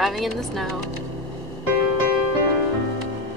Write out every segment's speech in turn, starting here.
driving in the snow.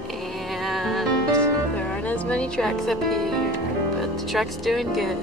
And there aren't as many trucks up here, but the truck's doing good.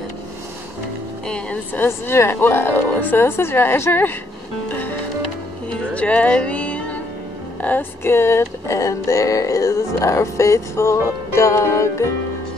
And so is the driver. He's driving us good. And there is our faithful dog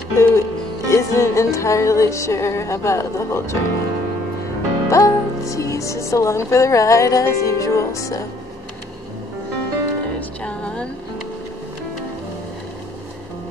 who isn't entirely sure about the whole journey. But he's just along for the ride as usual, so. There's John.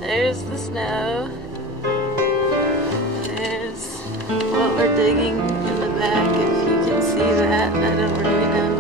There's the snow. There's what we're digging in the back, if you can see that. I don't really know.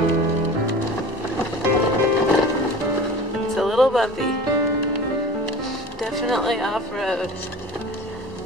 It's a little bumpy. Definitely off-road.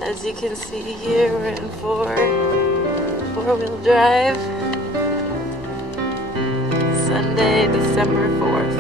As you can see here, we're in four-wheel drive. Sunday, December 4th,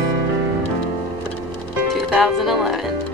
2011.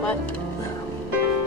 What?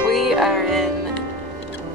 We are in,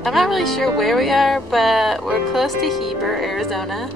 I'm not really sure where we are, but we're close to Heber, Arizona.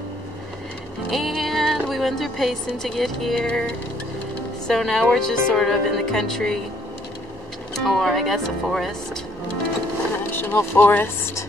And we went through Payson to get here. So now we're just sort of in the country, or I guess a forest, a national forest,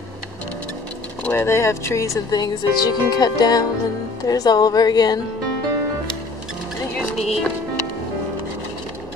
where they have trees and things that you can cut down. And there's Oliver again. And here's me.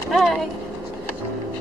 Hi.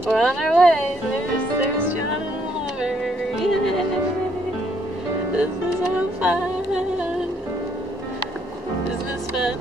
We're on our way. There's John and Oliver. Yay! This is so fun. Isn't this fun?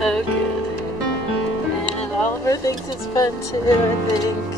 Oh, good. And Oliver thinks it's fun too, I think.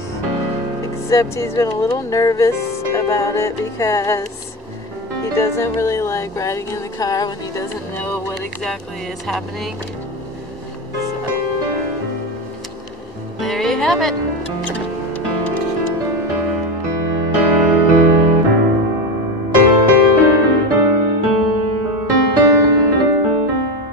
Except he's been a little nervous about it because he doesn't really like riding in the car when he doesn't know what exactly is happening. So, there you have it.